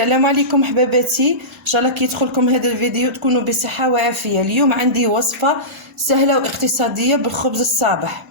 السلام عليكم حباباتي، ان شاء الله كي يدخلكم هذا الفيديو تكونوا بصحه وعافيه. اليوم عندي وصفه سهله واقتصاديه بالخبز الصابح،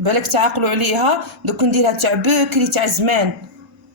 بالك تعقلوا عليها. دوك نديرها تاع بكري تاع زمان.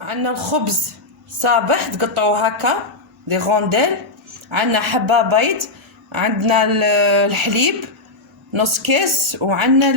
عندنا الخبز صابح تقطعوه هكا دي غونديل، عندنا حبه بيض، عندنا الحليب نص كيس، وعندنا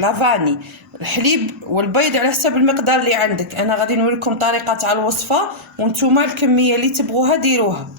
لافاني. الحليب والبيض على حسب المقدار اللي عندك. انا غادي نوريكم طريقه تاع الوصفه وانتوما الكميه اللي تبغوها ديروها.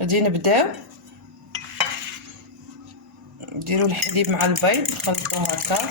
غادي نبداو نديروا الحليب مع البيض نخلطوه هكا،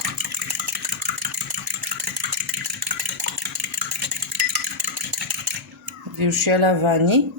نديروا شويه لافاني.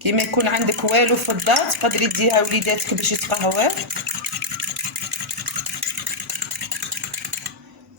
كيما يكون عندك والو في الدار تقدري ديرها وليداتك باش يتقهواو.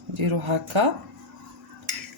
نديرو هكا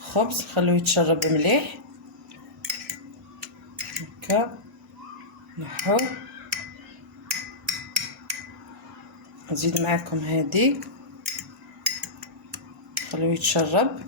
خبز نخلوه يتشرب مليح هكا، نحو نزيد معاكم هادي نخلوه يتشرب.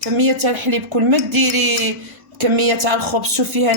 كميه تاع الحليب كل ما ديري كميه تاع الخبز شوفيها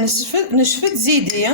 نشفت زيدي.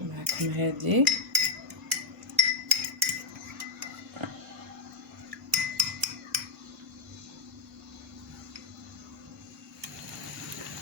معكم هادي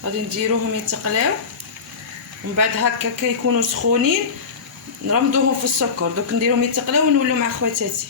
غادي نديروهم يتقلاو، ومن بعد هكا كيكونوا سخونين نرمدوهم في السكر. دوك نديروهم يتقلاو ونولوا مع خواتاتي.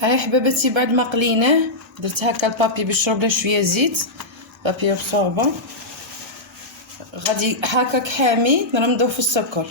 هاي حباباتي بعد ما قليناه درت هكا البابي باش يشرب له شويه زيت، بابي ابسوربون. غادي هكاك حامي نرمدوه في السكر.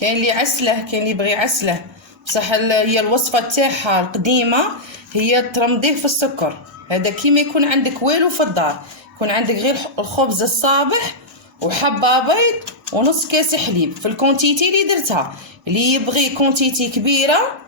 كاين اللي عسله كاين اللي يبغي عسله، بصح هي الوصفه تاعها القديمه هي ترمديه في السكر. هذا كيما يكون عندك والو في الدار، يكون عندك غير الخبز الصابح وحبه بيض ونص كاس حليب في الكونتيتي اللي درتها. اللي يبغي كونتيتي كبيره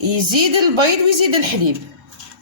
يزيد البيض ويزيد الحليب،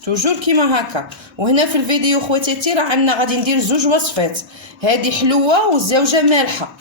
توجور كيما هكا. وهنا في الفيديو خواتاتي راه عندنا غادي ندير زوج وصفات، هذه حلوه والزوجه مالحه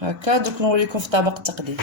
هكا. دوك نوريكم في طبق التقديم.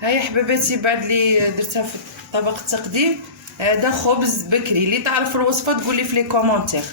هيا حباباتي بعد اللي درتها في طبق التقديم، هذا خبز بكري. اللي تعرف الوصفه تقول لي في لي كومونتير.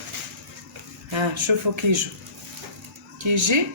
ها شوفوا كيجي يجي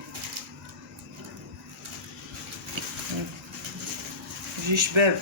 شباب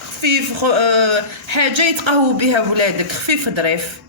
خفيف، حاجه يتقهووا بها ولادك، خفيف ظريف.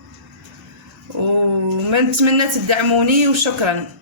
وما نتمنى تدعموني وشكرا.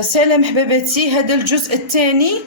سلام حباباتي، هذا الجزء الثاني.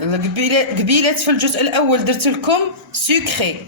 قبيلات في الجزء الاول درت لكم سكري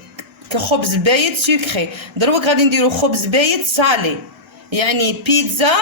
كخبز بايت سكري. دروك غادي نديرو خبز بايت صالي، يعني بيتزا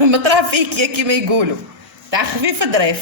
مطرافيكيا كيما يقولوا، تاع خفيف ظريف.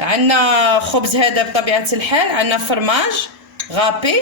عندنا خبز هذا بطبيعه الحال، عندنا فرماج غابي،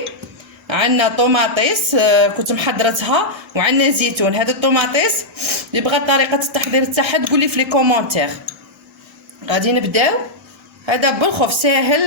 عندنا طوماطيس كنت محضرتها، وعندنا زيتون. هذا الطوماطيس اللي بغى طريقه التحضير تاعها تقول لي في لي كومونتير. غادي نبداو. هذا بالخف ساهل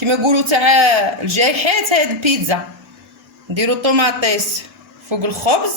كيما يقولوا تاع الجايحات. هاد البيتزا نديرو الطوماطيس فوق الخبز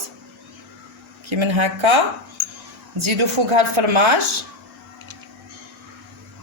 كيما هكا، نزيدو فوقها الفرماج،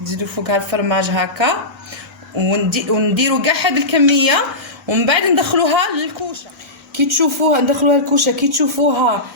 نزيدو فوقها الفرماج هكا، ونديرو كاع هاد الكميه. ومن بعد ندخلوها للكوشه. كي تشوفوها ندخلوها للكوشه، كي تشوفوها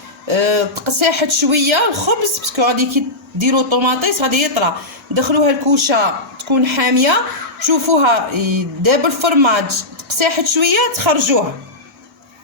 تقساحت شويه الخبز باسكو غادي كي ديروا طوماطيس غادي يطرى، ندخلوها الكوشه تكون حاميه، تشوفوها داب الفرماج تقساحت شويه تخرجوها.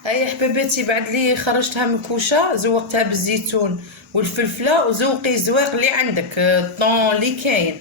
هيا حباباتي بعد لي خرجتها من الكوشه زوقتها بالزيتون والفلفله، وزوقي الزواق اللي عندك الطون اللي كاين.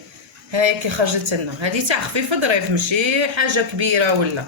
هاي كي خرجت لنا هذه تاع خفيف ظريف، ماشي حاجه كبيره ولا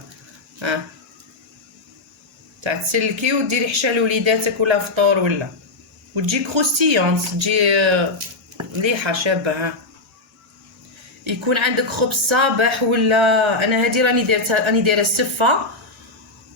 تاع تسلكي وديري حشا لوليداتك ولا فطور ولا، وتجي كروستيونس تجي مليحه شابه. يكون عندك خبز صابح ولا. انا هذه راني دايره السفه،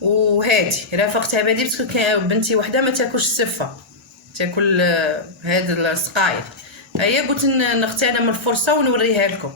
وهادي رافقتها بهادي باسكو بنتي وحده ما تاكلش السفه، تاكل هاد السقايق. هيا قلت نغتنم الفرصه ونوريها لكم.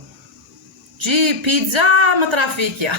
جي بيتزا مطرافيكيا.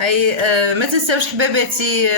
هاي ما تنساوش حباباتي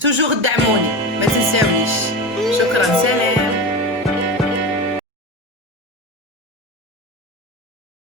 توجور تدعموني، ما تنساونيش. شكرا، سلام.